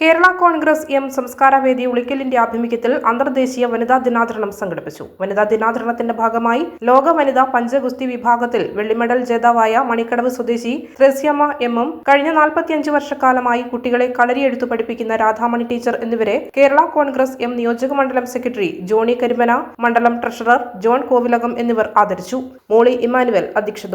Kerala Congress M സംസ്കാരവേദി ഉളിക്കലിന്റെ ആഭിമുഖ്യത്തിൽ അന്തർദേശീയ വനിതാ ദിനാചരണം സംഘടിപ്പിച്ചു. വനിതാ ദിനാചരണത്തിന്റെ ഭാഗമായി ലോക വനിതാ പഞ്ചഗുസ്തി വിഭാഗത്തിൽ വെള്ളിമെഡൽ ജേതാവായ മണിക്കടവ് സ്വദേശി ത്രേസ്യാമ്മ എമ്മും കഴിഞ്ഞ 45 വർഷക്കാലമായി കുട്ടികളെ കളരിയെഴുത്തു പഠിപ്പിക്കുന്ന രാധാമണി ടീച്ചർ എന്നിവരെ കേരള കോൺഗ്രസ് എം നിയോജക മണ്ഡലം സെക്രട്ടറി ജോണി കരിമന, മണ്ഡലം ട്രഷറർ ജോൺ കോവിലകം എന്നിവർ ആദരിച്ചു. മോളി ഇമ്മാനുവൽ അധ്യക്ഷത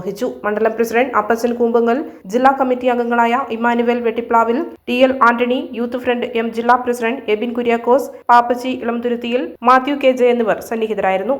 വഹിച്ചു. മണ്ഡലം പ്രസിഡന്റ് അപ്പച്ചൻ കൂമ്പങ്ങൽ, ജില്ലാ കമ്മിറ്റി അംഗങ്ങളായ ഇമ്മാനുവൽ വെട്ടിപ്ലാവിൽ, ടി.എൽ. ആന്റണി, യൂത്ത് ഫ്രണ്ട് എം ജില്ലാ president Ebin Kuriakose, Pappachi Elamthuruthiyil, Mathew K J എന്നിവർ സന്നിഹിതരായിരുന്നു.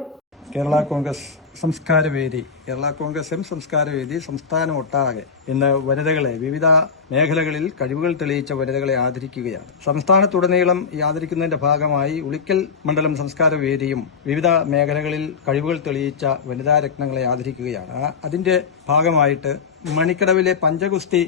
കേരള കോൺഗ്രസ് സംസ്കാരവേദി, കേരള കോൺഗ്രസ് എം സംസ്കാരവേദി സംസ്ഥാനം ഒട്ടാകെ ഇന്ന് വനിതകളെ, വിവിധ മേഖലകളിൽ കഴിവുകൾ തെളിയിച്ച വനിതകളെ ആദരിക്കുകയാണ്. സംസ്ഥാനത്തുടനീളം ഈ ആദരിക്കുന്നതിന്റെ ഭാഗമായി ഉളിക്കൽ മണ്ഡലം സംസ്കാരവേദിയും വിവിധ മേഖലകളിൽ കഴിവുകൾ തെളിയിച്ച വനിതാ രത്നങ്ങളെ ആദരിക്കുകയാണ്. അതിന്റെ ഭാഗമായിട്ട് മണിക്കടവിലെ പഞ്ചഗുസ്തി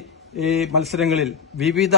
മത്സരങ്ങളിൽ വിവിധ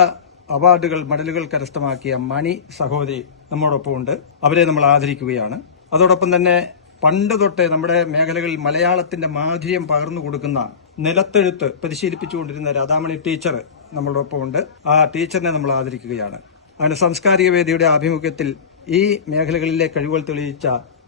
അവാർഡുകൾ, മെഡലുകൾ കരസ്ഥമാക്കിയ മണി സഹോദരി നമ്മോടൊപ്പം ഉണ്ട്. അവരെ നമ്മൾ ആദരിക്കുകയാണ്. അതോടൊപ്പം തന്നെ പണ്ട് തൊട്ടേ നമ്മുടെ മേഖലകളിൽ മലയാളത്തിന്റെ മാധുര്യം പകർന്നു കൊടുക്കുന്ന നിലത്തെഴുത്ത് പരിശീലിപ്പിച്ചുകൊണ്ടിരുന്ന രാധാമണി ടീച്ചർ നമ്മളോടൊപ്പം ഉണ്ട്. ആ ടീച്ചറിനെ നമ്മൾ ആദരിക്കുകയാണ്. അങ്ങനെ സാംസ്കാരിക വേദിയുടെ ആഭിമുഖ്യത്തിൽ ഈ മേഖലകളിലെ കഴിവുകൾ തെളിയിച്ച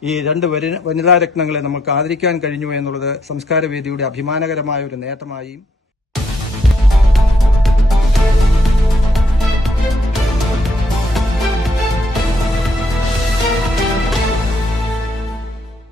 ഈ 2 വനിതാ രത്നങ്ങളെ നമുക്ക് ആദരിക്കാൻ കഴിഞ്ഞു എന്നുള്ളത് സംസ്കാര വേദിയുടെ അഭിമാനകരമായ ഒരു നേട്ടമായി